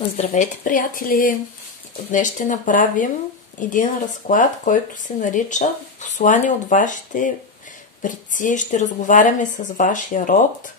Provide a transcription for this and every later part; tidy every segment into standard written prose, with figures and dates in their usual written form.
Здравейте, приятели! Днес ще направим един разклад, който се нарича Послание от вашите предци. Ще разговаряме с вашия род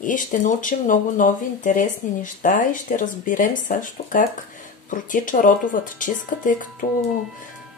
и ще научим много нови интересни неща и ще разберем също как протича родовата чистка, тъй като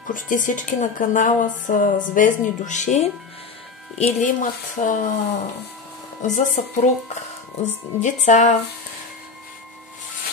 почти всички на канала са звездни души или имат за съпруг деца,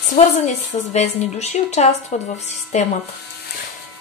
свързани с звездни души, участват в системата.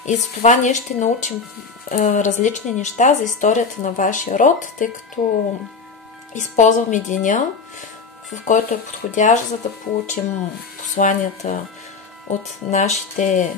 И за това ние ще научим различни неща за историята на вашия род, тъй като използваме деня, в който е подходящ, за да получим посланията от нашите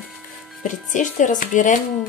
предци. Ще разберем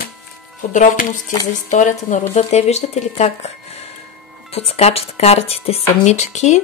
подробности за историята на рода. Те виждате ли как подскачат картите самички?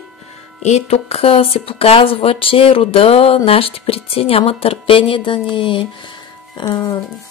И тук се показва, че рода, нашите предци нямат търпение да ни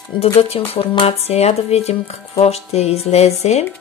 дадат информация. Я да видим какво ще излезе.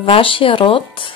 Вашия род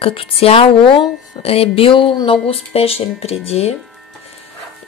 като цяло е бил много успешен преди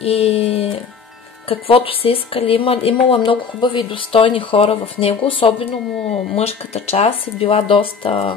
и каквото са искали, имала много хубави и достойни хора в него, особено мъжката част е била доста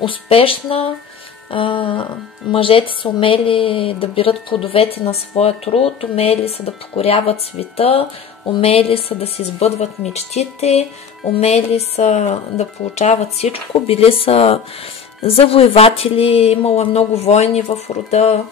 успешна. Мъжете са умели да берат плодовете на своя труд, умели са да покоряват света, умели са да си сбъдват мечтите, умели са да получават всичко, били са завоеватели, имала много войни в рода,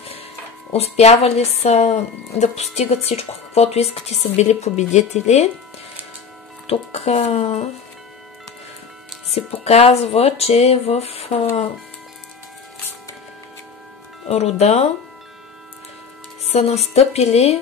успявали са да постигат всичко, каквото искат и са били победители. Тук се показва, че в рода са настъпили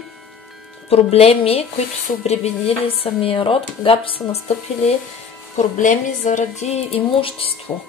проблеми, които са обременили самия род, когато са настъпили проблеми заради имущество.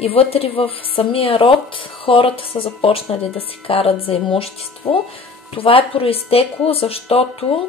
И вътре в самия род хората са започнали да се карат за имущество. Това е произтекло, защото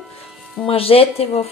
мъжете в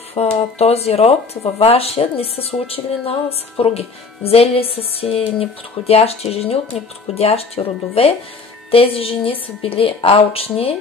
този род, във вашия, не са случили на съпруги. Взели са си неподходящи жени от неподходящи родове. Тези жени са били алчни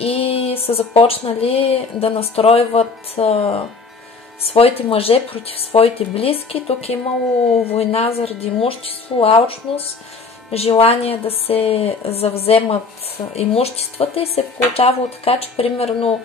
и са започнали да настройват своите мъже против своите близки. Тук е имало война заради имущество, алчност, желание да се завземат имуществата и се е получавало така, че примерно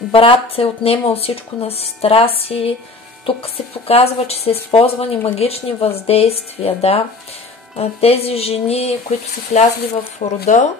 брат е отнемал всичко на сестра си. Тук се показва, че са използвани магични въздействия. Да. Тези жени, които са влязли в рода,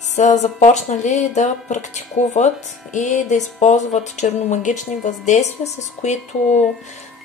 са започнали да практикуват и да използват черномагични въздействия, с които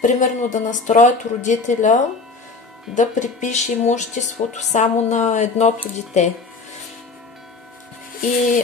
примерно да настроят родителя да припише имуществото само на едното дете. И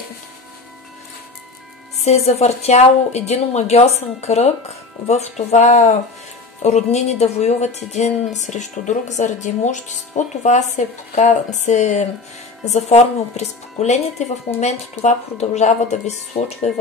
се е завъртял един омагьосан кръг в това роднини да воюват един срещу друг заради имущество. Това се заформил през поколенията и в момента това продължава да ви се случва и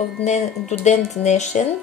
до ден днешен.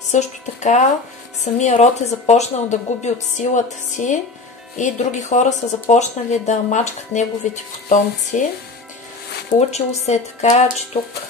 Също така самия род е започнал да губи от силата си и други хора са започнали да мачкат неговите потомци. Получило се е така, че тук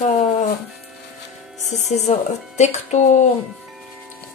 тъй като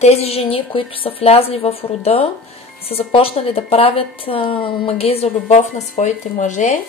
тези жени, които са влязли в рода, са започнали да правят магии за любов на своите мъже,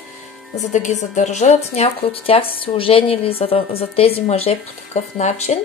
за да ги задържат. Някои от тях са се оженили за тези мъже по такъв начин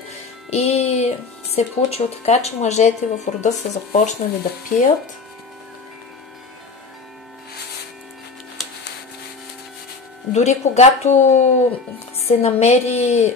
и се е получило така, че мъжете в рода са започнали да пият. Дори когато се намери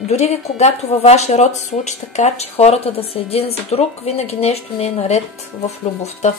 Дори когато във вашия род се случи така, че хората да са един за друг, винаги нещо не е наред в любовта.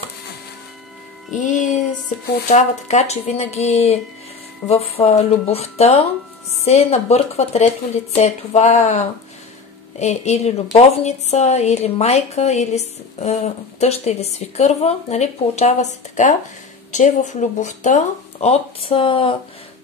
И се получава така, че винаги в любовта се набърква трето лице. Това е или любовница, или майка, или тъща, или свикърва. Нали? Получава се така, че в любовта от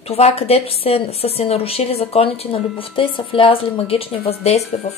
това, където са се нарушили законите на любовта и са влязли магични въздействия в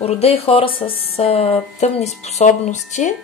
рода и хора с тъмни способности,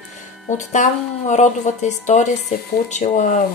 оттам родовата история се е получила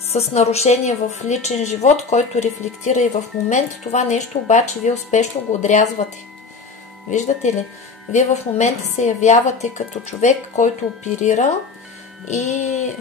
с нарушение в личен живот, който рефлектира и в момента. Това нещо обаче вие успешно го отрязвате. Виждате ли? Вие в момента се явявате като човек, който оперира и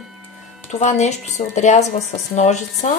това нещо се отрязва с ножица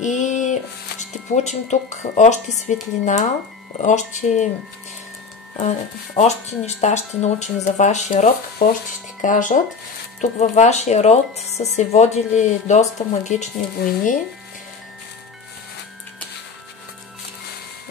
и ще получим тук още светлина, още неща ще научим за вашия род, какво ще кажат. Тук във вашия род са се водили доста магични войни.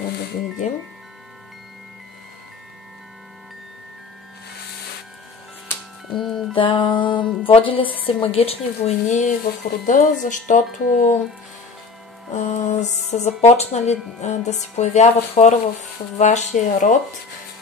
Да видим. Да, водили са се магични войни в рода, защото са започнали да се появяват хора в вашия род,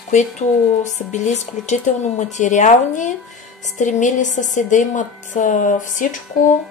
които са били изключително материални, стремили са се да имат всичко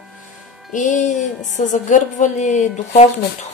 и са загърбвали духовното.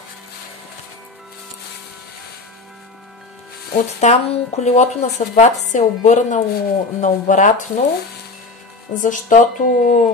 Оттам колелото на съдбата се е обърнало наобратно, защото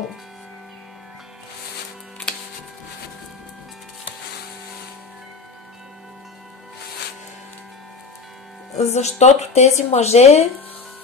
тези мъже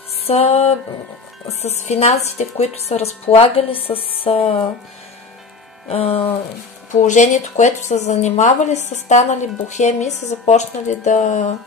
са с финансите, които са разполагали, с положението, което са занимавали, са станали бохеми, са започнали да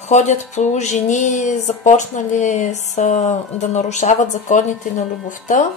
ходят по жени, започнали са да нарушават законите на любовта.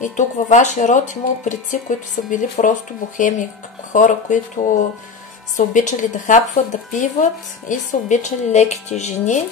И тук във вашия род има предци, които са били просто бохеми, хора, които са обичали да хапват, да пиват и са обичали леките жени.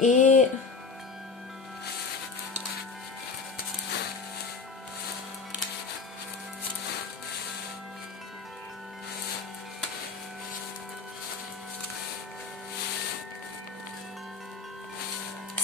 И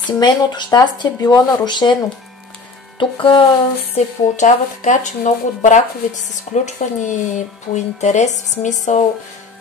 семейното щастие било нарушено. Тук се получава така, че много от браковете са сключвани по интерес, в смисъл,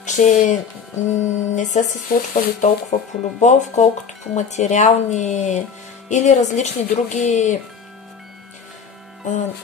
че не са се случвали толкова по любов, колкото по материални или различни други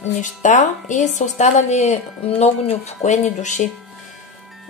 неща и са останали много неупокоени души.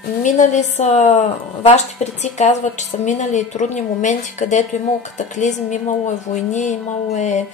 Минали са, вашите предци казват, че са минали и трудни моменти, където имало катаклизм, имало е войни, имало е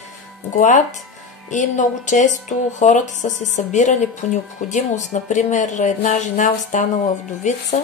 глад и много често хората са се събирали по необходимост. Например, една жена останала вдовица,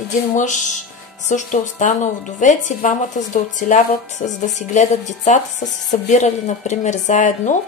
един мъж също останал вдовец и двамата, за да оцеляват, за да си гледат децата, са се събирали, например, заедно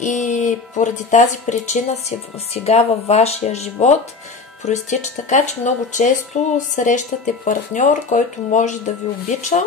и поради тази причина сега във вашия живот проистича така, че много често срещате партньор, който може да ви обича,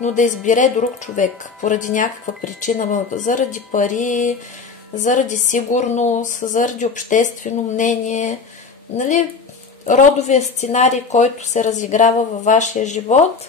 но да избере друг човек поради някаква причина, заради пари, заради сигурност, заради обществено мнение. Нали, родовия сценарий, който се разиграва във вашия живот,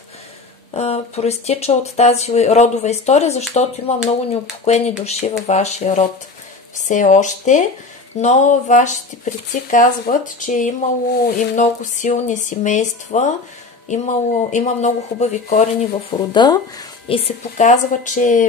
проистича от тази родова история, защото има много неупокоени души във вашия род все още. Но вашите предци казват, че е имало и много силни семейства, има много хубави корени в рода и се показва, че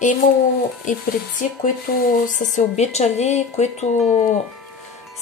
е имало и предци, които са се обичали, които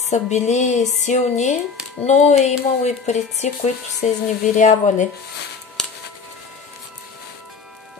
са били силни, но е имало и предци, които са изневерявали.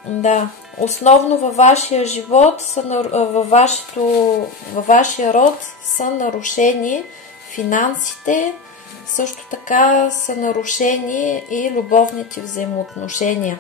Да, основно във вашия живот, във вашия род са нарушени финансите, също така са нарушени и любовните взаимоотношения.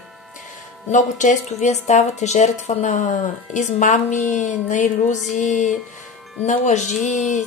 Много често вие ставате жертва на измами, на илюзии, на лъжи,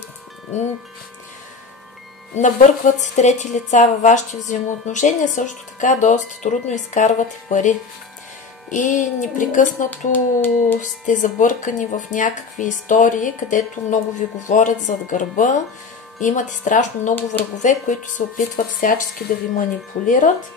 набъркват се трети лица във вашите взаимоотношения, също така доста трудно изкарвате пари. И непрекъснато сте забъркани в някакви истории, където много ви говорят зад гърба. Имате страшно много врагове, които се опитват всячески да ви манипулират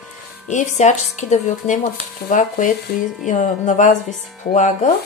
и всячески да ви отнемат това, което на вас ви се полага.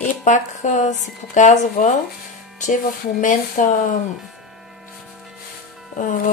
И пак се показва, че в момента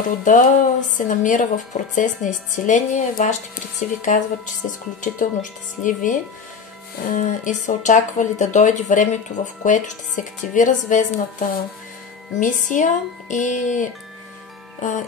рода се намира в процес на изцеление. Вашите предци ви казват, че са изключително щастливи и са очаквали да дойде времето, в което ще се активира звездната мисия и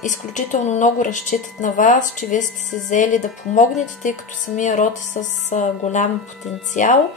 изключително много разчитат на вас, че вие сте се взели да помогнете, тъй като самия род е с голям потенциал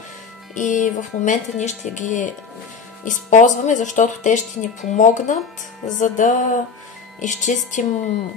и в момента ние ще ги използваме, защото те ще ни помогнат, за да изчистим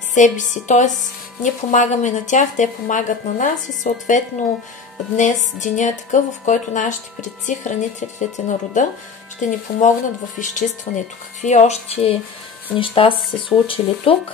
себе си. Тоест, ние помагаме на тях, те помагат на нас и съответно днес деня е такъв, в който нашите предци, хранителите на рода, ще ни помогнат в изчистването. Какви още неща са се случили тук?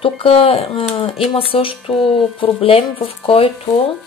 Тук има също проблем, в който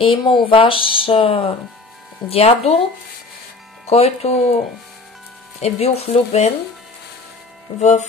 е имал ваш дядо, който е бил влюбен в...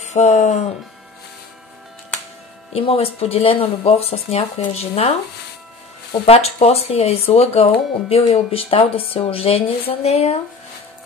имал е споделена любов с някоя жена, обаче после я излъгал, бил я обещал да се ожени за нея,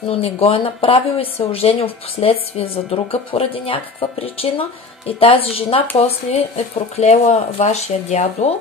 но не го е направил и се оженил в последствие за друга поради някаква причина и тази жена после е проклела вашия дядо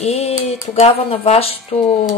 и тогава на вашето...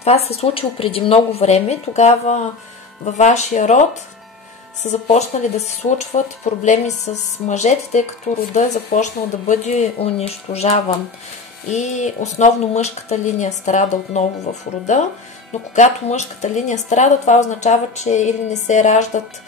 Това се е случило преди много време, тогава във вашия род са започнали да се случват проблеми с мъжете, тъй като рода е започнал да бъде унищожаван. И основно мъжката линия страда отново в рода, но когато мъжката линия страда, това означава, че или не се раждат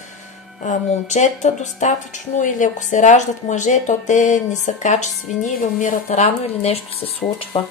момчета достатъчно, или ако се раждат мъже, то те не са качествени или умират рано, или нещо се случва.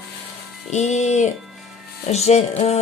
И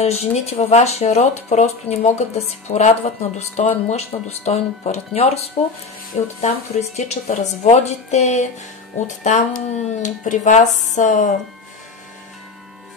жените във вашия род просто не могат да се порадват на достоен мъж, на достойно партньорство и оттам проистичат разводите, оттам при вас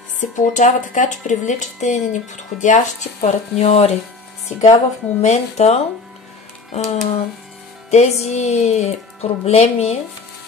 се получава така, че привличате неподходящи партньори. Сега в момента тези проблеми,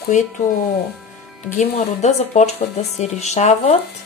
които ги има рода, започват да се решават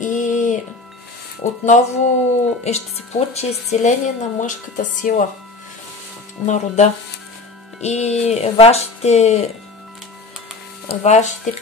и отново ще се получи изцеление на мъжката сила на рода. И вашите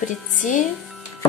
предци,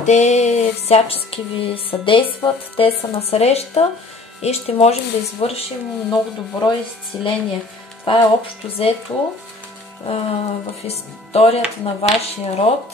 те всячески ви съдействат, те са насреща и ще можем да извършим много добро изцеление. Това е общо взето в историята на вашия род.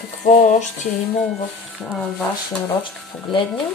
Какво още е имало в вашия род, ще погледнем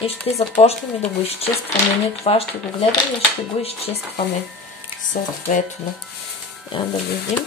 и ще започнем да го изчистваме. Ние това ще го гледаме и ще го изчистваме съответно. Да видим.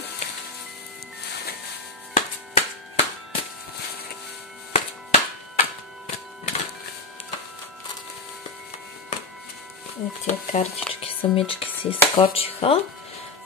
Тия картички самички се изскочиха.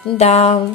Да,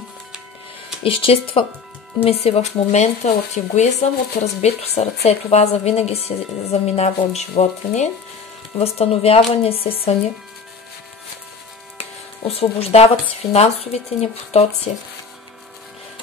изчистваме се в момента от егоизъм, от разбито сърце. Това завинаги се заминава от живота ни. Възстановяване се съни. Освобождават се финансовите ни потоци.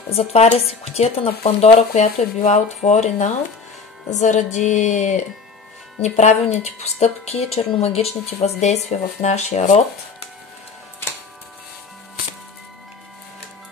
Затваря се кутията на Пандора, която е била отворена заради неправилните постъпки, черномагичните въздействия в нашия род.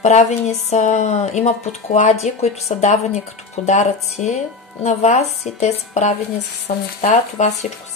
Правени са, има подклади, които са давани като подаръци на вас и те са правени за самота. Това всичко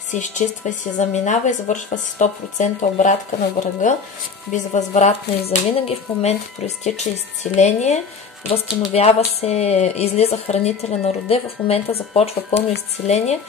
се изчиства и се заминава, извършва се 100% обратка на врага, безвъзвратна и завинаги. В момента проистича изцеление, възстановява се, излиза хранителя на рода, в момента започва пълно изцеление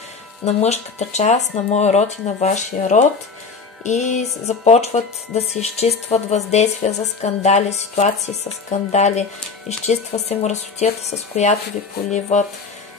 на мъжката част, на моя род и на вашия род и започват да се изчистват въздействия за скандали, ситуации с скандали, изчиства се мръсотията, с която ви поливат,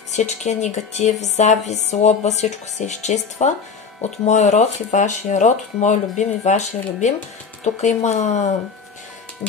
всичкия негатив, завист, злоба, всичко се изчиства. от моя род и вашия род, от мой любим и вашия любим. Тук има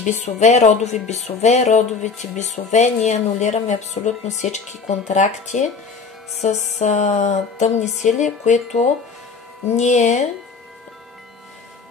бисове, родови бисове, родовите бисове. Ние анулираме абсолютно всички контракти с тъмни сили, които ние,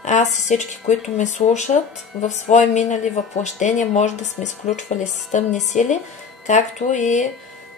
аз и всички, които ме слушат, в свои минали въплъщения може да сме изключвали с тъмни сили, както и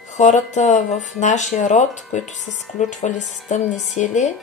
хората в нашия род, които са сключвали с тъмни сили,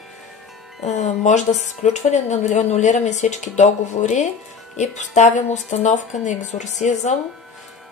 може да са сключвали, анулираме всички договори и поставям установка на екзорсизъм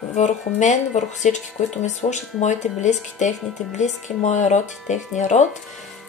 върху мен, върху всички, които ме слушат, моите близки, техните близки, моя род и техния род.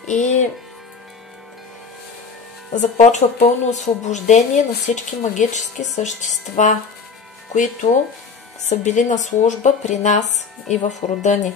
И започва пълно освобождение на всички магически същества, които са били на служба при нас и в рода ни.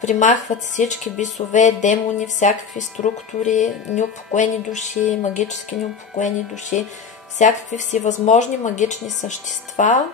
Примахват всички бисове, демони, всякакви структури, неупокоени души, магически неупокоени души, всякакви всевъзможни магични същества,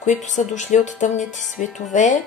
които са дошли от тъмните светове,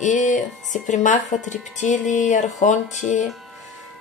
и се примахват рептилии, архонти,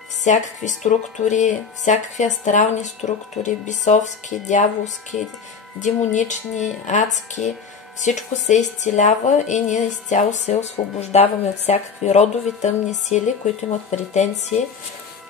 всякакви структури, всякакви астрални структури, бисовски, дяволски, демонични, адски. Всичко се изцелява и ние изцяло се освобождаваме от всякакви родови тъмни сили, които имат претенции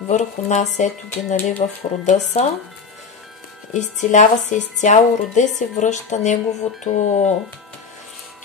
върху нас. Ето ги, нали, в рода са. Изцелява се изцяло рода и се връща неговото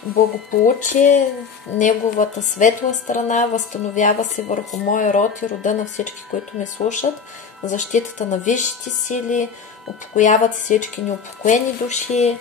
благополучие, неговата светла страна, възстановява се върху моя род и рода на всички, които ме слушат, защитата на висшите сили, упокояват всички неупокоени души,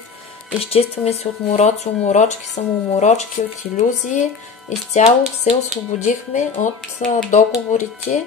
изчистваме се от мороци, уморочки, самоуморочки, от илюзии. Изцяло се освободихме от договорите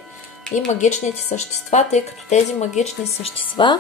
и магичните същества, тъй като тези магични същества,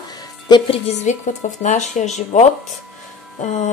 те предизвикват в нашия живот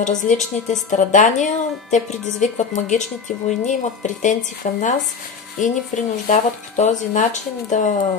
различните страдания, те предизвикват магичните войни, имат претенции към нас и ни принуждават по този начин да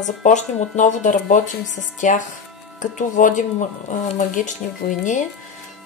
започнем отново да работим с тях, като водим магични войни.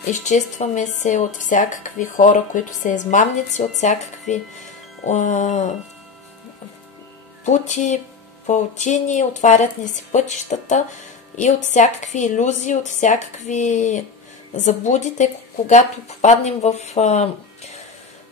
Изчистваме се от всякакви хора, които са измамници, от всякакви пути, паутини, отварят ни си пътищата и от всякакви илюзии, от всякакви заблуди, тъй когато попаднем в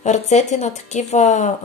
ръцете на такива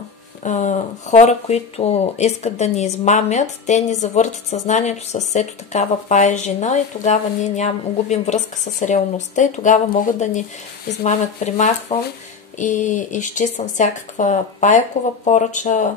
хора, които искат да ни измамят, те ни завъртят съзнанието с ето такава паежина и тогава ние губим връзка с реалността и тогава могат да ни измамят. Примахвам и изчиствам всякаква паякова поръча,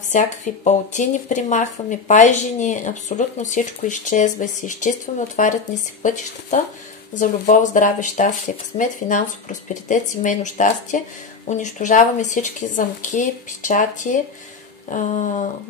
всякакви паутини примахваме, пайжини, абсолютно всичко изчезва и се изчистваме, отварят ни се пътищата за любов, здраве, щастие, късмет, финансов просперитет, семейно щастие. Унищожаваме всички замки, печати,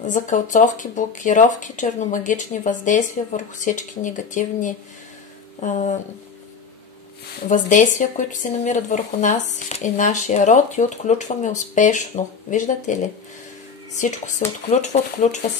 закълцовки, блокировки, черномагични въздействия върху всички негативни въздействия, които се намират върху нас и нашия род, и отключваме успешно. Виждате ли? Всичко се отключва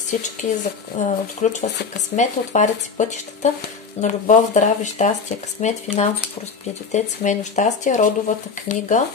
се късмет, отварят се пътищата на любов, здраве, щастие, късмет, финансов просперитет, семейно щастие. Родовата книга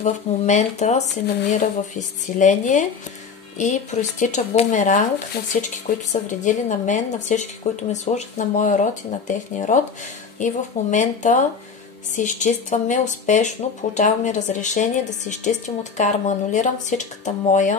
в момента се намира в изцеление и проистича бумеранг на всички, които са вредили на мен, на всички, които ме слушат, на моя род и на техния род. И в момента се изчистваме успешно, получаваме разрешение да се изчистим от карма. Анулирам всичката моя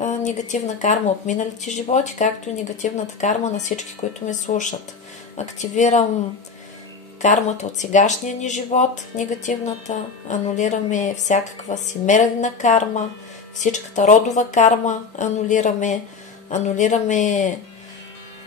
негативна карма от миналите животи, както и негативната карма на всички, които ме слушат. Активирам кармата от сегашния ни живот, негативната, анулираме всякаква семейна карма, всичката родова карма анулираме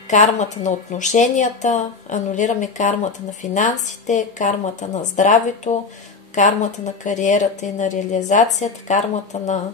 кармата на отношенията, анулираме кармата на финансите, кармата на здравето, кармата на кариерата и на реализацията, кармата на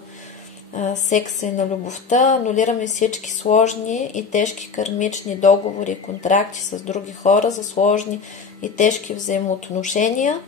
секса и на любовта, анулираме всички сложни и тежки кармични договори и контракти с други хора за сложни и тежки взаимоотношения,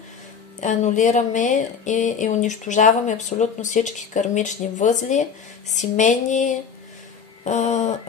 анулираме и унищожаваме абсолютно всички кармични възли, семейни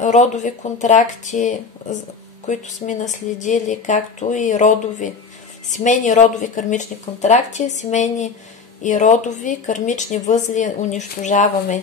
родови контракти, които сме наследили, както и семейни родови кармични контракти, семейни и родови кармични възли унищожаваме.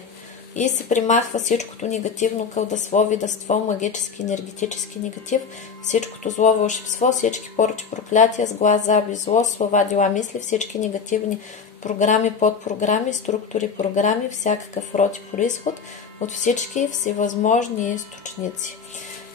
и се примахва всичкото негативно, кълдъство, видъство, магически, енергетически негатив, всичкото зло, вълшебство, всички поръчи, проклятия, сглаз, заби, зло, слова, дела, мисли, всички негативни програми, подпрограми, структури, програми, всякакъв род и произход от всички всевъзможни източници.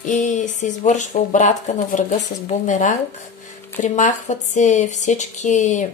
И се извършва обратка на врага с бумеранг. Примахват се всички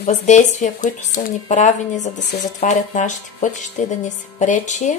въздействия, които са ни правени, за да се затварят нашите пътища и да ни се пречи.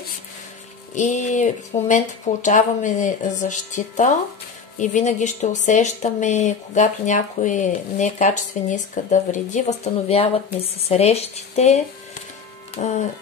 И в момента получаваме защита и винаги ще усещаме, когато някой некачествен иска да вреди, възстановяват ни се срещите,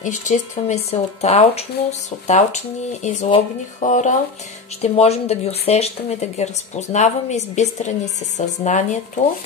изчистваме се от алчност, от алчни и злобни хора, ще можем да ги усещаме, да ги разпознаваме, избистря ни се съзнанието,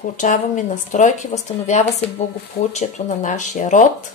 получаваме настройки, възстановява се благополучието на нашия род,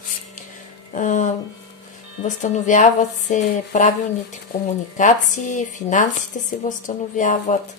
възстановяват се правилните комуникации, финансите се възстановяват.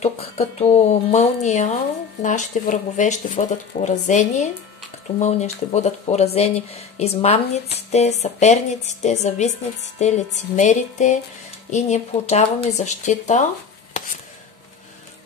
Тук като мълния нашите врагове ще бъдат поразени, като мълния ще бъдат поразени измамниците, съперниците, завистниците, лицемерите и ние получаваме защита.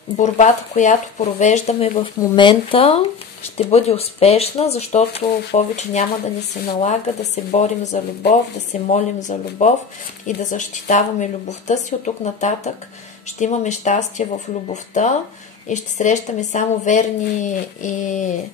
Борбата, която провеждаме в момента, ще бъде успешна, защото повече няма да ни се налага да се борим за любов, да се молим за любов и да защитаваме любовта си. От тук нататък ще имаме щастие в любовта и ще срещаме само верни и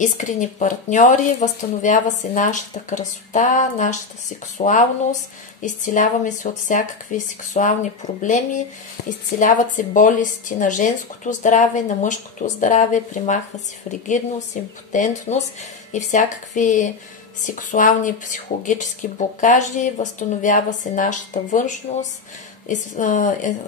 искрени партньори, възстановява се нашата красота, нашата сексуалност, изцеляваме се от всякакви сексуални проблеми, изцеляват се болести на женското здраве, на мъжкото здраве, примахва се фригидност, импотентност и всякакви сексуални и психологически блокажи, възстановява се нашата външност,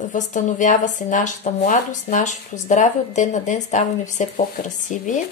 възстановява се нашата младост, нашето здраве, от ден на ден ставаме все по-красиви.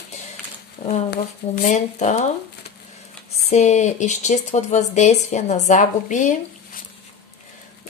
В момента се изчистват въздействия на загуби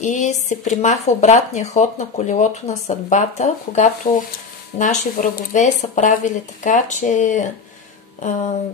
и се примахва обратния ход на колелото на съдбата, когато наши врагове са правили така, че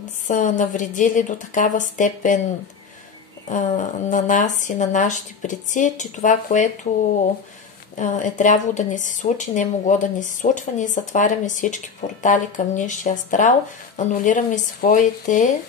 са навредили до такава степен на нас и на нашите предци, че това, което е трябвало да ни се случи, не е могло да ни се случва. Ние затваряме всички портали към нисшия астрал, анулираме своите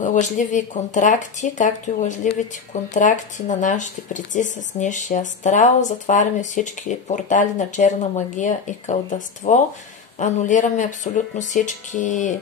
лъжливи контракти, както и лъжливите контракти на нашите предци с нисшия астрал, затваряме всички портали на черна магия и кълдъство, анулираме абсолютно всички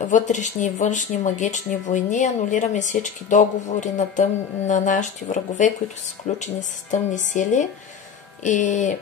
вътрешни и външни магични войни, анулираме всички договори на нашите врагове, които са сключени с тъмни сили и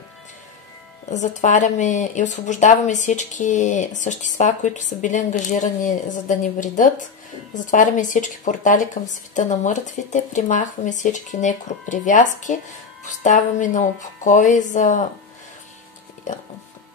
затваряме и освобождаваме всички същества, които са били ангажирани за да ни вредят. Затваряме всички портали към света на мъртвите, примахваме всички некропривязки, поставяме на упокой за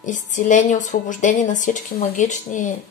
изцеление, освобождение на всички магични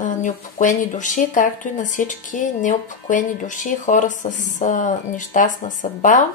неупокоени души, както и на всички неупокоени души, хора с нещастна съдба.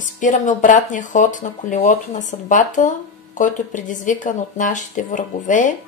Спираме обратния ход на колелото на съдбата, който е предизвикан от нашите врагове.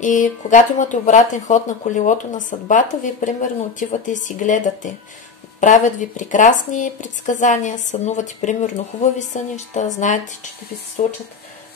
И когато имате обратен ход на колелото на съдбата, вие примерно отивате и си гледате. Правят ви прекрасни предсказания, сънувате примерно хубави сънища, знаете, че ще ви се случат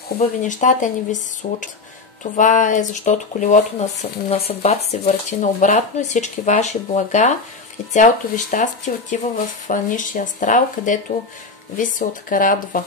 хубави неща, те не ви се случат. Това е защото колелото на съдбата се върти наобратно и всички ваши блага и цялото ви щастие отива в нисшия астрал, където ви се открадва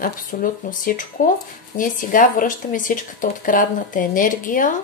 абсолютно всичко. Ние сега връщаме всичката открадната енергия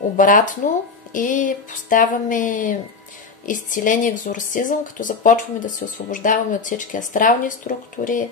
обратно и поставяме изцеление, екзорсизъм, като започваме да се освобождаваме от всички астрални структури,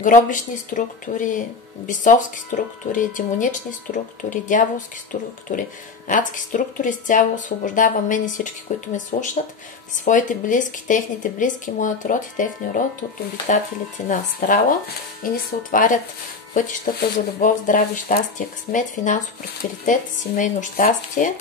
гробишни структури, бисовски структури, демонични структури, дяволски структури, адски структури. Изцяло освобождавам мен и всички, които ме слушат, своите близки, техните близки, моят род и техния род от обитателите на астрала и ни се отварят пътищата за любов, здраве, щастие, късмет, финансов просперитет, семейно щастие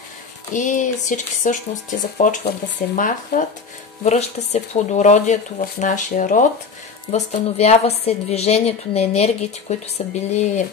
и всички същности започват да се махат, връща се плодородието в нашия род, възстановява се движението на енергиите, които са били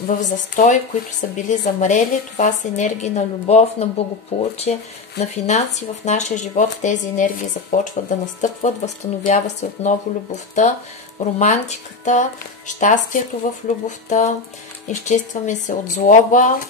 в застой, които са били замрели. Това са енергии на любов, на благополучие, на финанси. В нашия живот тези енергии започват да настъпват, възстановява се отново любовта, романтиката, щастието в любовта, изчистваме се от злобата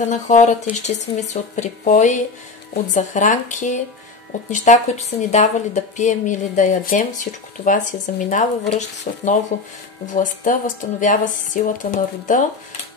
на хората, изчистваме се от припои, от захранки, от неща, които са ни давали да пием или да ядем. Всичко това се заминава, връща се отново властта, възстановява се силата на рода.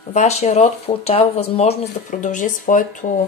Вашия род получава възможност да продължи своето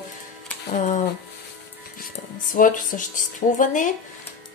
съществуване.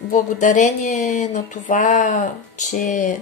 Благодарение на това, че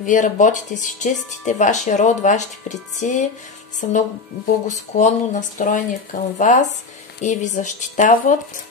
вие работите си чистите, вашия род, вашите предци са много благосклонно настроени към вас и ви защитават.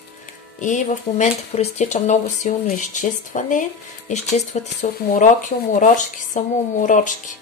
И в момента проистича много силно изчистване. Изчиствате се от мороки, уморочки, самоуморочки.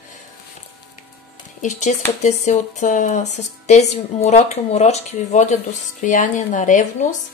Изчиствате се от... С тези мороки, уморочки ви водят до състояние на ревност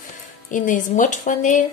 и на измъчване.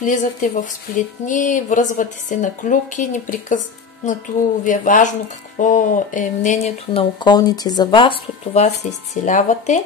Влизате в сплетни, връзвате се на клюки, непрекъснато ви е важно какво е мнението на околните за вас. От това се изцелявате.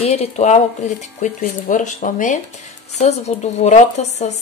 И ритуалите, които извършваме, с водоворота, с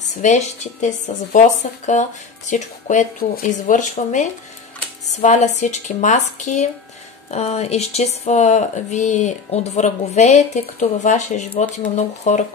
свещите, с восъка, всичко, което извършваме, сваля всички маски, изчиства ви от врагове, тъй като във вашия живот има много хора,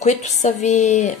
които са ви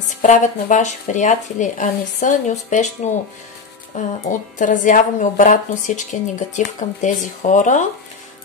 се правят на ваши приятели, а не са. Неуспешно отразяваме обратно всичкия негатив към тези хора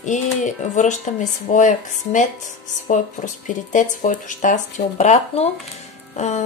и връщаме своя късмет, своя просперитет, своето щастие обратно.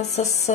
С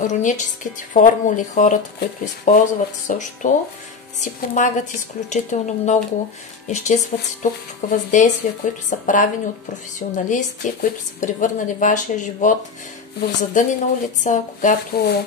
руническите формули хората, които използват също, си помагат изключително много. Изчистват се тук въздействия, които са правени от професионалисти, които са превърнали вашия живот в задънена улица, когато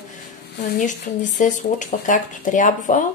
нищо не се случва както трябва.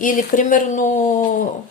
Или примерно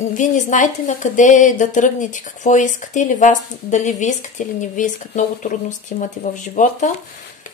вие не знаете на къде да тръгнете, какво искате, или дали ви искате или не ви искат. Много трудности имате в живота.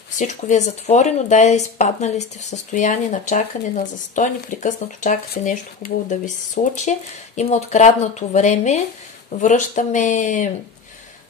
Всичко ви е затворено, изпаднали сте в състояние на чакане, на застой, непрекъснато чакате нещо хубаво да ви се случи. Има откраднато време, връщаме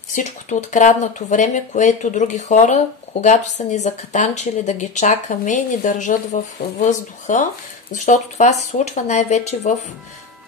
всичкото откраднато време, което други хора, когато са ни закатанчили да ги чакаме, ни държат в въздуха, защото това се случва най-вече в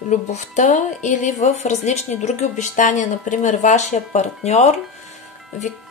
любовта или в различни други обещания. Например, вашия партньор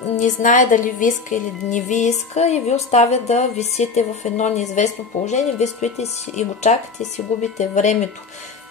не знае дали ви иска или не ви иска и ви оставя да висите в едно неизвестно положение. Вие стоите и го чакате и си губите времето.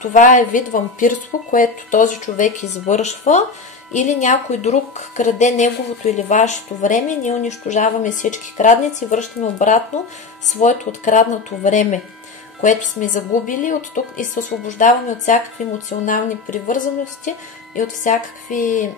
Това е вид вампирство, което този човек извършва, или някой друг краде неговото или вашето време. Ние унищожаваме всички крадници, връщаме обратно своето откраднато време, което сме загубили от тук, и се освобождаваме от всякакви емоционални привързаности и от всякакви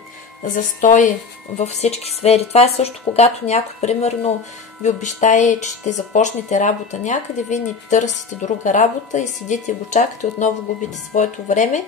застои във всички сфери. Това е също, когато някой, примерно, ви обещае, че ще започнете работа някъде, вие не търсите друга работа и седите и го чакате, отново губите своето време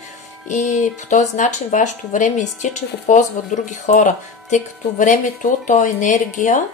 и по този начин вашето време изтича и го ползват други хора, тъй като времето, то е енергия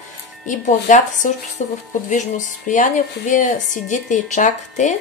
и благата също са в подвижно състояние. Ако вие седите и чакате,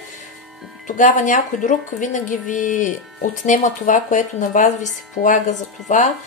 тогава някой друг винаги ви отнема това, което на вас ви се полага. За това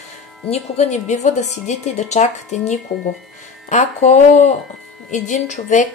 никога не бива да седите и да чакате никого. Ако един човек,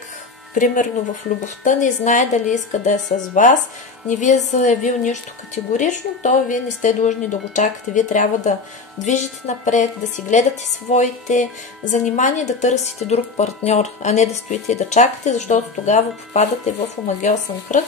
примерно в любовта, не знае дали иска да е с вас, не ви е заявил нищо категорично, то вие не сте длъжни да го чакате. Вие трябва да движите напред, да си гледате своите занимания, да търсите друг партньор, а не да стоите и да чакате, защото тогава попадате в омагьосан кръг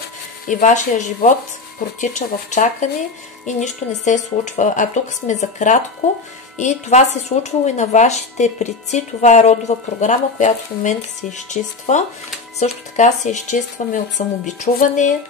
и вашия живот протича в чакане и нищо не се случва. А тук сме за кратко и това се случвало и на вашите предци. Това е родова програма, която в момента се изчиства. Също така се изчистваме от самобичуване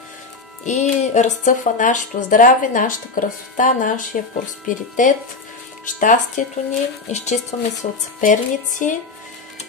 и разцъфва нашето здраве, нашата красота, нашия просперитет, щастието ни. Изчистваме се от съперници,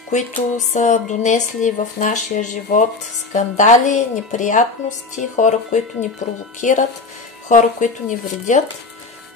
които са донесли в нашия живот скандали, неприятности, хора, които ни провокират, хора, които ни вредят.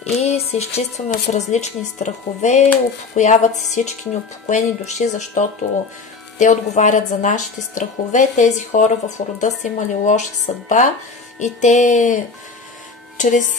и се изчистваме от различни страхове, упокояват се всички неупокоени души, защото те отговарят за нашите страхове. Тези хора в рода са имали лоша съдба и те чрез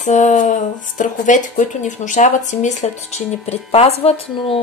страховете, които ни внушават, си мислят, че ни предпазват, но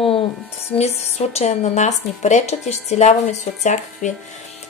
в случая на нас ни пречат и изцеляваме се от всякакви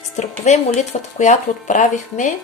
страхове. Молитвата, която отправихме,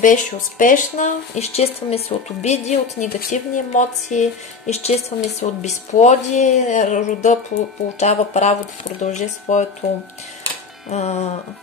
беше успешна. Изчистваме се от обиди, от негативни емоции, изчистваме се от безплодие. Рода получава право да продължи своето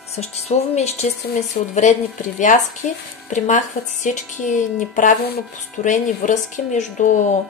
съществуваме, изчистваме се от вредни привязки, примахват всички неправилно построени връзки между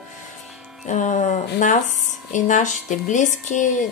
нас и нашите близки,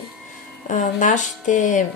нашите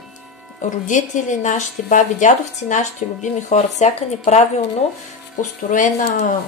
родители, нашите баби, дядовци, нашите любими хора. Всяка неправилно построена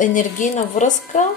енергийна връзка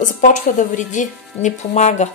започва да вреди, не помага.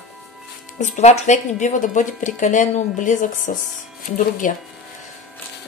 Затова човек не бива да бъде прекалено близък с другия.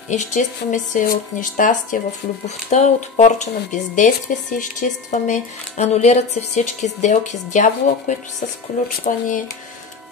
Изчистваме се от нещастие в любовта, от порча на бездействие се изчистваме, анулират се всички сделки с дявола, които са сключвани,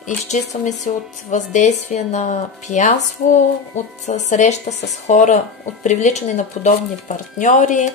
изчистваме се от въздействие на пиянство, от среща с хора, от привличане на подобни партньори.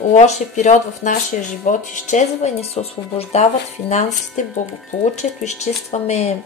Лошия период в нашия живот изчезва и ни се освобождават финансите, благополучието, изчистваме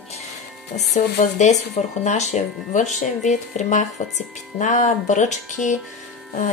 се от въздействие върху нашия външен вид, примахват се питна, бръчки,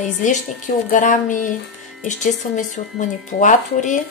излишни килограми, изчистваме се от манипулатори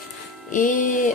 и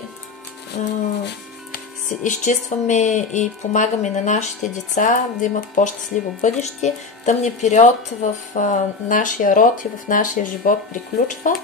изчистваме и помагаме на нашите деца да имат по-щастливо бъдеще. Тъмният период в нашия род и в нашия живот приключва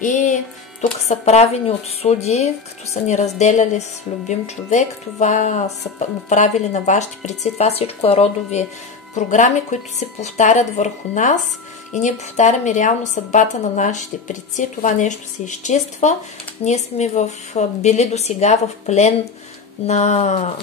и тук са правени от суди, като са ни разделяли с любим човек. Това са направили на вашите предци. Това всичко е родови програми, които се повтарят върху нас и ние повтаряме реално съдбата на нашите предци. Това нещо се изчиства. Ние сме били досега в плен на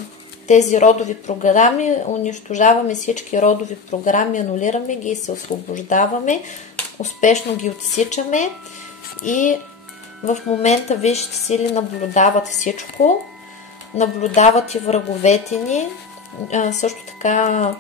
тези родови програми, унищожаваме всички родови програми, анулираме ги и се освобождаваме, успешно ги отсичаме и в момента висшите сили наблюдават всичко, наблюдават и враговете ни. Също така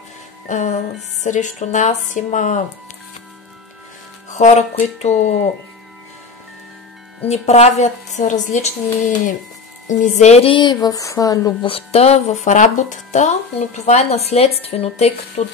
срещу нас има хора, които ни правят различни мизерии в любовта, в работата, но това е наследствено, тъй като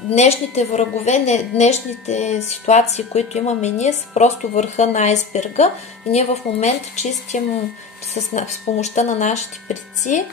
днешните врагове, днешните ситуации, които имаме ние, са просто върха на айсберга и ние в момента чистим с помощта на нашите предци,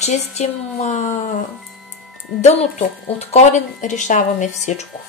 чистим дъното, от корен решаваме всичко.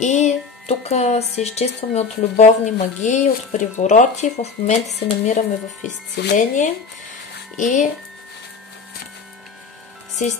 И тук се изчистваме от любовни магии, от привороти. В момента се намираме в изцеление и се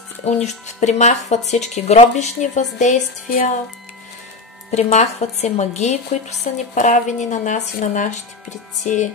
примахват всички гробишни въздействия, примахват се магии, които са ни правени на нас и на нашите предци,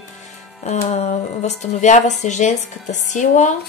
възстановява се женската сила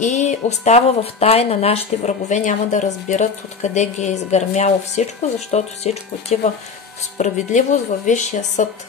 и остава в тайна. Нашите врагове няма да разбират откъде ги е изгърмяло всичко, защото всичко отива в справедливост във Висшия съд.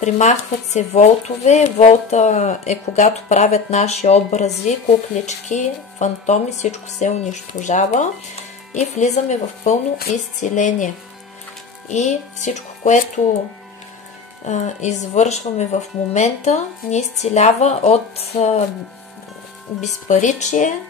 Примахват се волтове. Волта е когато правят наши образи, куклички, фантоми, всичко се унищожава и влизаме в пълно изцеление. И всичко, което извършваме в момента, ни изцелява от безпаричие,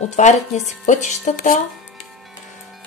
отварят ни се пътищата,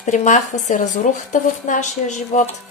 примахва се разрухата в нашия живот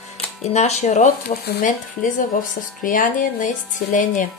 и нашия род в момента влиза в състояние на изцеление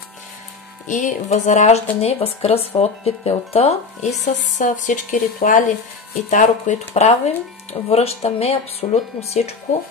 и възраждане, възкръсва от пепелта и с всички ритуали и таро, които правим, връщаме абсолютно всичко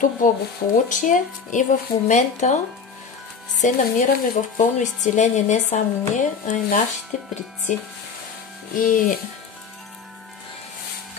до благополучие и в момента се намираме в пълно изцеление, не само ние, а и нашите предци. И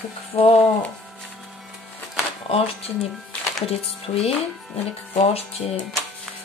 какво още ни предстои,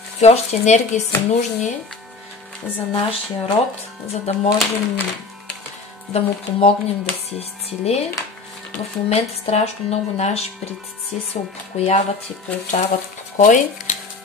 какви още енергии са нужни за нашия род, за да можем да му помогнем да се изцели. В момента страшно много наши предци се упокояват и получават покой.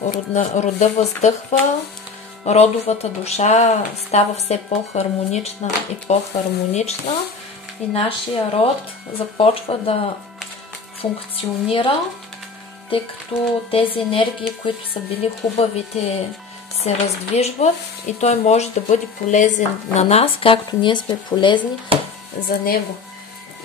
рода въздъхва, родовата душа става все по-хармонична и по-хармонична и нашия род започва да функционира, тъй като тези енергии, които са били хубавите, се раздвижват и той може да бъде полезен на нас, както ние сме полезни за него.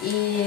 И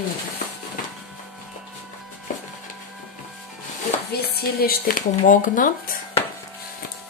какви сили ще помогнат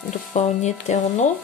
допълнително?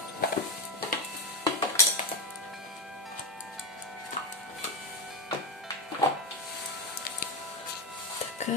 Така.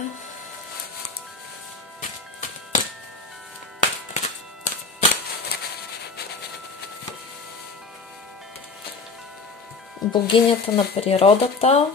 Богинята на природата,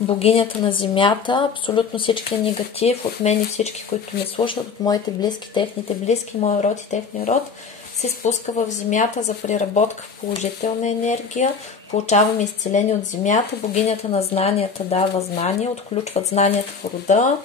богинята на земята, абсолютно всички негатив от мен и всички, които ме слушат, от моите близки, техните близки, моя род и техния род, се спуска в земята за преработка в положителна енергия. Получаваме изцеление от земята. Богинята на знанията дава знания, отключват знанията в рода.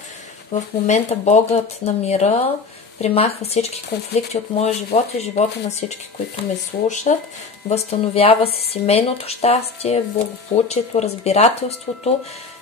В момента Богът на мира примахва всички конфликти от моя живот и живота на всички, които ме слушат. Възстановява се семейното щастие, благополучието, разбирателството.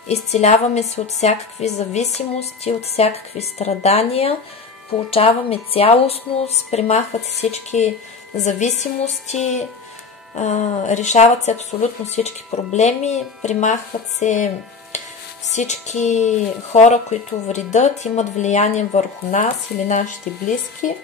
Изцеляваме се от всякакви зависимости, от всякакви страдания. Получаваме цялостност, примахват се всички зависимости, решават се абсолютно всички проблеми, примахват се всички хора, които вредят, имат влияние върху нас или нашите близки.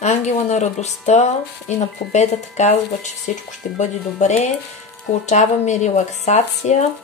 Ангела на радостта и на победата казва, че всичко ще бъде добре. Получаваме релаксация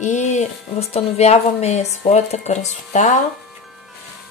и възстановяваме своята красота.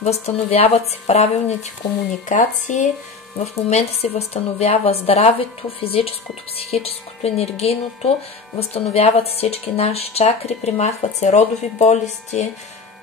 Възстановяват се правилните комуникации. В момента се възстановява здравето, физическото, психическото, енергийното. Възстановяват всички наши чакри, примахват се родови болести,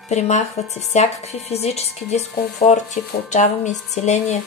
примахват се всякакви физически дискомфорти, получаваме изцеление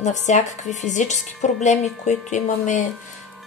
на всякакви физически проблеми, които имаме.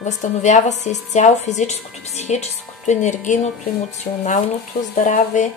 Възстановява се изцяло физическото, психическото, енергийното, емоционалното здраве.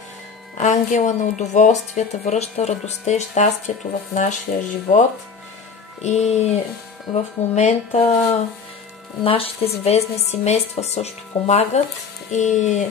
Ангела на удоволствията връща радостта и щастието в нашия живот. И в момента нашите звездни семейства също помагат и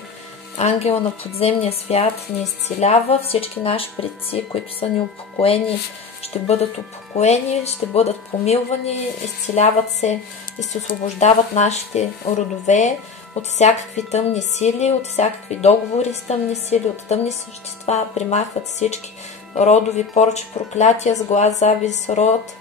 ангела на подземния свят ни изцелява. Всички наши предци, които са неупокоени, ще бъдат упокоени, ще бъдат помилвани, изцеляват се и се освобождават нашите родове от всякакви тъмни сили, от всякакви договори с тъмни сили, от тъмни същества, примахват всички родови порчи, проклятия, сглаз, завист, род,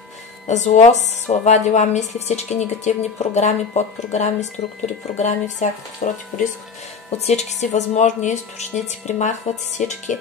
злост, слова, дела, мисли, всички негативни програми, подпрограми, структури, програми, всякакъв род и происход, от всички си възможни източници, примахват всички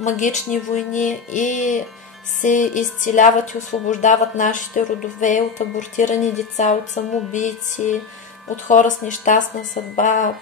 магични войни и се изцеляват и освобождават нашите родове от абортирани деца, от самоубийци, от хора с нещастна съдба,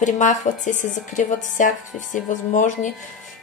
примахват се и се закриват всякакви всевъзможни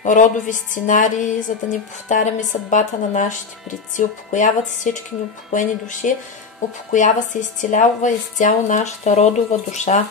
родови сценарии, за да не повтаряме съдбата на нашите предци. Упокояват всички неупокоени души, упокоява се, изцелява изцяло нашата родова душа.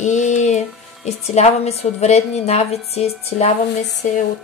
И изцеляваме се от вредни навици, изцеляваме се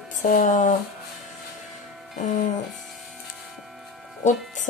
от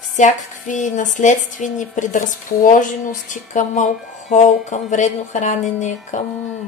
всякакви наследствени предразположености към алкохол, към вредно хранене, към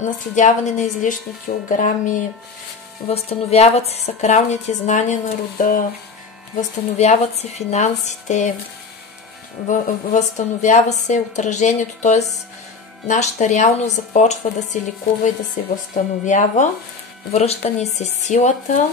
наследяване на излишни килограми. Възстановяват се сакралните знания на рода, възстановяват се финансите, възстановява се отражението, т.е. нашата реалност започва да се лекува и да се възстановява. Връща ни се силата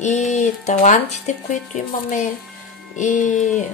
и талантите, които имаме, и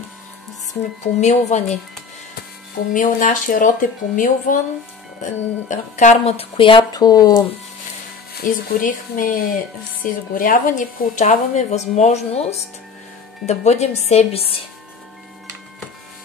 сме помилвани. Нашия род е помилван. Кармата, която изгорихме, се изгорява. Ние получаваме възможност да бъдем себе си.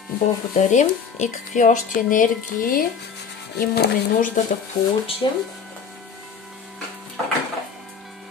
Благодарим. И какви още енергии имаме нужда да получим.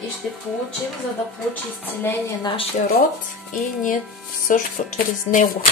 И ще получим, за да получи изцеление нашия род и ние също чрез него.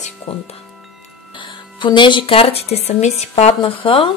Секунда. Понеже картите сами си паднаха,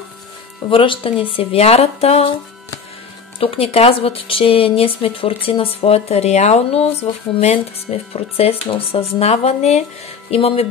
връща ни се вярата. Тук ни казват, че ние сме творци на своята реалност, в момента сме в процес на осъзнаване, имаме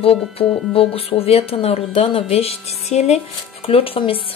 благословията на рода, на висшите сили,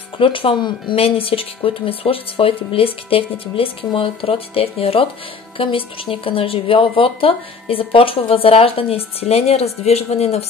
включвам мен и всички, които ме слушат, своите близки, техните близки, моят род и техния род, към източника на живота и започва възраждане, изцеление, раздвижване на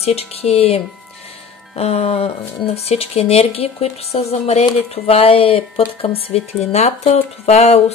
всички енергии, които са замрели. Това е път към светлината, това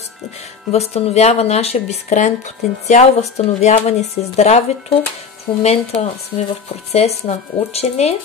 възстановява нашия безкрайен потенциал, възстановяване си здравето. В момента сме в процес на учене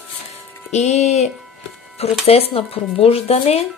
и процес на пробуждане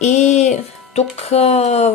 и тук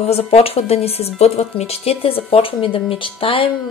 започват да ни се сбъдват мечтите, започваме да мечтаем,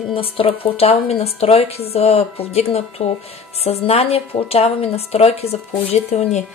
получаваме настройки за повдигнато съзнание, получаваме настройки за положителни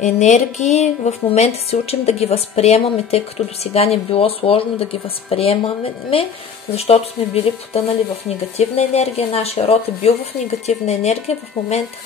енергии. В момента се учим да ги възприемаме, тъй като до сега не било сложно да ги възприемаме, защото сме били потънали в негативна енергия. Нашия род е бил в негативна енергия. В момента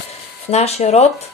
в нашия род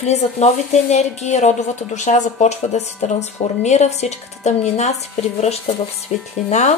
влизат новите енергии, родовата душа започва да се трансформира, всичката тъмнина се превръща в светлина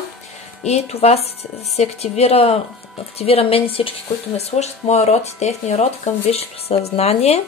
и това се активира мен и всички, които ме слушат, моя род и техния род към висшето съзнание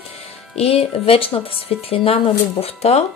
и вечната светлина на любовта.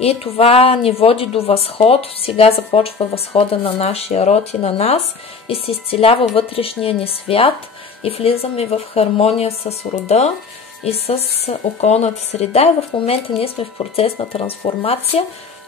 И това ни води до възход. Сега започва възхода на нашия род и на нас и се изцелява вътрешния ни свят и влизаме в хармония с рода и с околната среда. И в момента ние сме в процес на трансформация,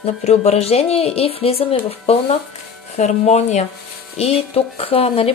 на преображение и влизаме в пълна хармония. И тук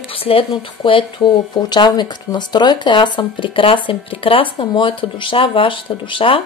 последното, което получаваме като настройка, аз съм прекрасен, прекрасна, моята душа, вашата душа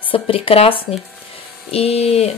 са прекрасни. И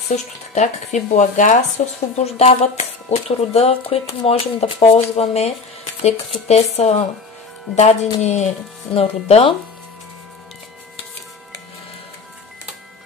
също така какви блага се освобождават от рода, които можем да ползваме, тъй като те са дадени на рода.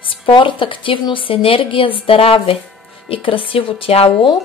Спорт, активност, енергия, здраве и красиво тяло.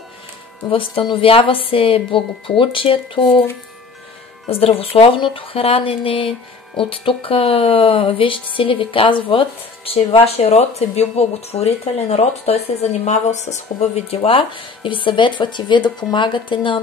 Възстановява се благополучието, здравословното хранене. От тук висшите сили ви казват, че вашия род е бил благотворителен род, той се е занимавал с хубави дела и ви съветват и вие да помагате на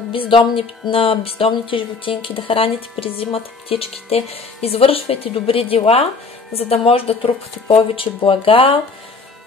бездомните животинки, да храните през зимата птичките. Извършвайте добри дела, за да може да трупате повече блага.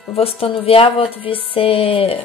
Възстановяват ви се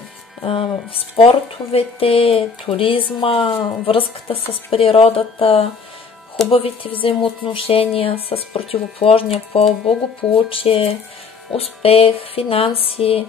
спортовете, туризма, връзката с природата, хубавите взаимоотношения с противоположния пол, благополучие, успех, финанси,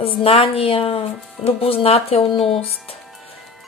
знания, любознателност,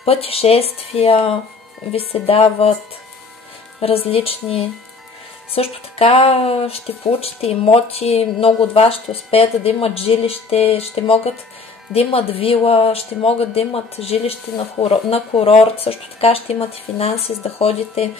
пътешествия ви се дават различни. Също така ще получите имоти, много от вас ще успеят да имат жилище, ще могат да имат вила, ще могат да имат жилище на курорт, също така ще имате финанси, за да ходите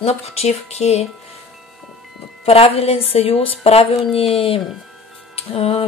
на почивки, правилен съюз, правилни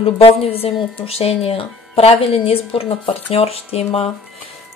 любовни взаимоотношения, правилен избор на партньор ще има,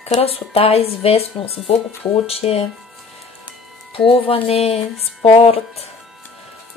красота, известност, благополучие, плуване, спорт,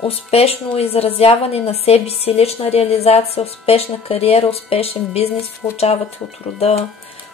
успешно изразяване на себе си, лична реализация, успешна кариера, успешен бизнес получавате от рода,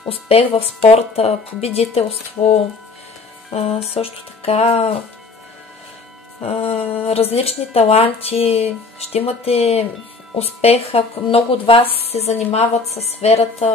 успех в спорта, победителство, също така различни таланти, ще имате успех. Много от вас се занимават с сферата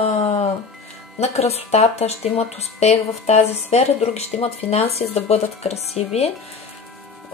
на красотата, ще имат успех в тази сфера, други ще имат финанси, за да бъдат красиви.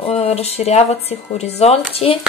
Разширяват се хоризонти.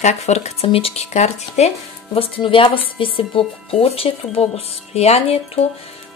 Как въркат самички картите. Възстановява ви се благополучието, благосъстоянието,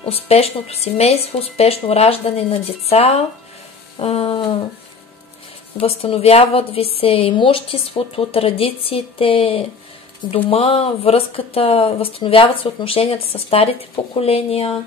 успешното семейство, успешно раждане на деца. Възстановяват ви се имуществото, традициите, дома, връзката, възстановяват се отношенията с старите поколения.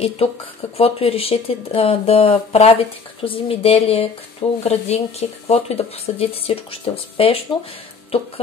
И тук каквото и решите да правите като земеделие, като градинки, каквото и да посадите, всичко ще е успешно. Тук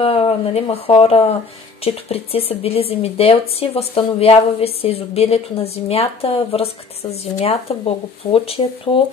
има хора, чието предци са били земеделци, възстановява ви се изобилието на земята, връзката с земята, благополучието,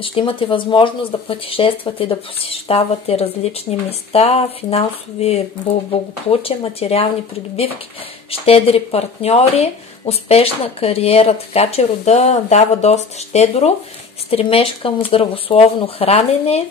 ще имате възможност да пътешествате, да посещавате различни места, финансови благополучия, материални придобивки, щедри партньори, успешна кариера, така че рода дава доста щедро, стремеж към здравословно хранене,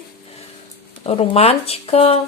романтика,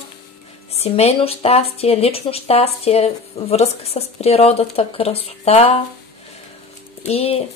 семейно щастие, лично щастие, връзка с природата, красота и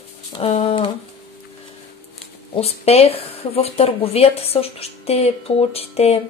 успех в търговията също ще получите.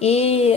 И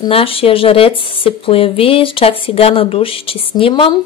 нашия жрец се появи, чак сега на души, че снимам,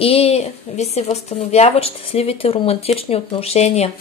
и ви се възстановяват щастливите романтични отношения.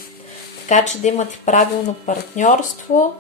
Така че да имате правилно партньорство,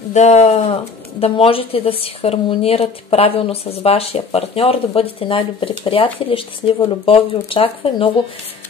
да можете да си хармонирате правилно с вашия партньор, да бъдете най-добри приятели, щастлива любов ви очаква, много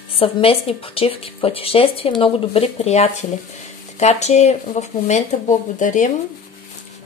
съвместни почивки, пътешествия, много добри приятели. Така че в момента благодарим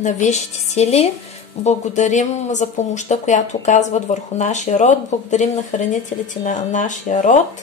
на висшите сили, благодарим за помощта, която оказват върху нашия род, благодарим на хранителите на нашия род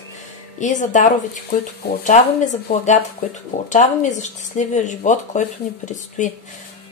и за даровете, които получаваме, за благата, които получаваме и за щастливия живот, който ни предстои.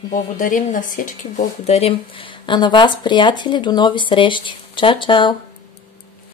Благодарим на всички, благодарим. А на вас, приятели, до нови срещи. Чао, чао!